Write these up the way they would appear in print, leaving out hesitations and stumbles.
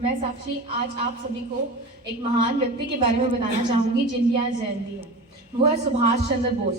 मैं साक्षी आज आप सभी को एक महान व्यक्ति के बारे में बताना चाहूंगी जिनकी आज जयंती है। वो है सुभाष चंद्र बोस।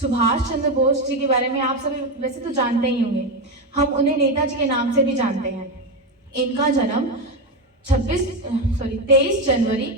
सुभाष चंद्र बोस जी के बारे में आप सभी वैसे तो जानते ही होंगे, हम उन्हें नेताजी के नाम से भी जानते हैं। इनका जन्म 23 जनवरी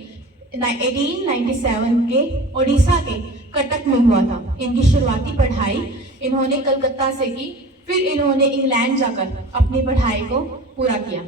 1897 के ओडिशा के कटक में हुआ था। इनकी शुरुआती पढ़ाई इन्होंने कलकत्ता से की, फिर इन्होंने इंग्लैंड जाकर अपनी पढ़ाई को पूरा किया।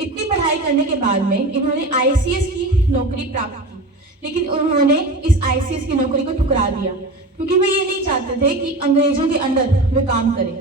इतनी पढ़ाई करने के बाद में इन्होंने आईसीएस की नौकरी प्राप्त की, लेकिन उन्होंने इस आईसीएस की नौकरी को ठुकरा दिया क्योंकि वे ये नहीं चाहते थे कि अंग्रेजों के अंडर वे काम करें।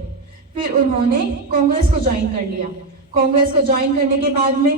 फिर उन्होंने कांग्रेस को ज्वाइन कर लिया। कांग्रेस को ज्वाइन करने के बाद में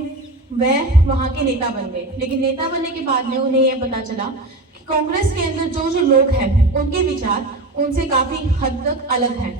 वह वहां के नेता बन गए, लेकिन नेता बनने के बाद में उन्हें यह पता चला कि कांग्रेस के अंदर जो लोग हैं उनके विचार उनसे काफी हद तक अलग हैं।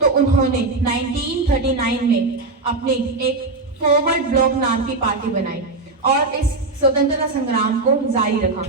तो उन्होंने 1939 में अपनी एक फॉरवर्ड ब्लॉक नाम की पार्टी बनाई और इस स्वतंत्रता संग्राम को जारी रखा।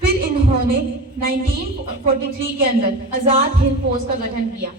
फिर इन्होंने 1943 के अंदर आजाद हिंद फौज का गठन किया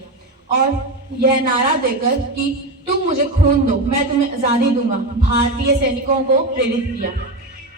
और यह नारा देकर कि तुम मुझे खून दो, मैं तुम्हें आजादी दूंगा, भारतीय सैनिकों को प्रेरित किया।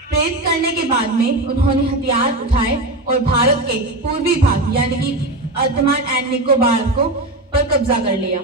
प्रेरित करने के बाद में उन्होंने हथियार उठाए और भारत के पूर्वी भाग यानी कि अंडमान एंड निकोबार को पर कब्जा कर लिया।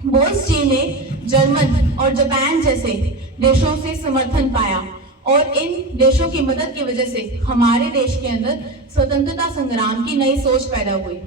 बोस जी ने जर्मन और जापान जैसे देशों से समर्थन पाया और इन देशों की मदद की वजह से हमारे देश के अंदर स्वतंत्रता संग्राम की नई सोच पैदा हुई।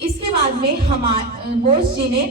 इसके बाद में बोस जी ने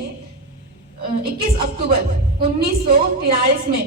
21 अक्टूबर 1943 में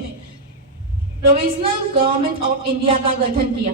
प्रोविजनल गवर्नमेंट ऑफ इंडिया का गठन किया,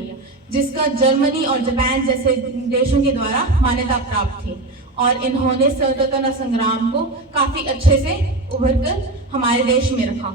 जिसका जर्मनी और जापान जैसे देशों के द्वारा मान्यता प्राप्त थी और इन्होंने स्वतंत्रता संग्राम को काफी अच्छे से उभरकर हमारे देश में रखा।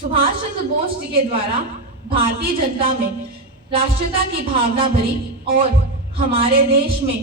सुभाष चंद्र बोस जी के द्वारा भारतीय जनता में राष्ट्रीयता की भावना भरी और हमारे देश में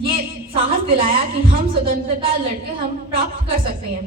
ये साहस दिलाया कि हम स्वतंत्रता लड़के हम प्राप्त कर सकते हैं।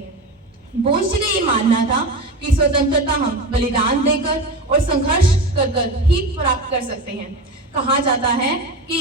बोस जी का ये मानना था कि स्वतंत्रता हम बलिदान देकर और संघर्ष कर ही प्राप्त कर सकते हैं। कहा जाता है कि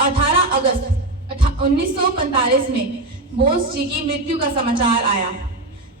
18 अगस्त 1945 में बोस जी की मृत्यु का समाचार आया,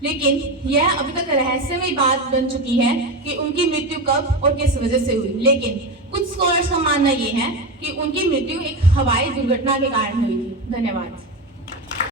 लेकिन यह अभी तक रहस्यमय बात बन चुकी है कि उनकी मृत्यु कब और किस वजह से हुई। लेकिन कुछ स्कॉलर्स का मानना यह है कि उनकी मृत्यु एक हवाई दुर्घटना के कारण हुई थी। धन्यवाद।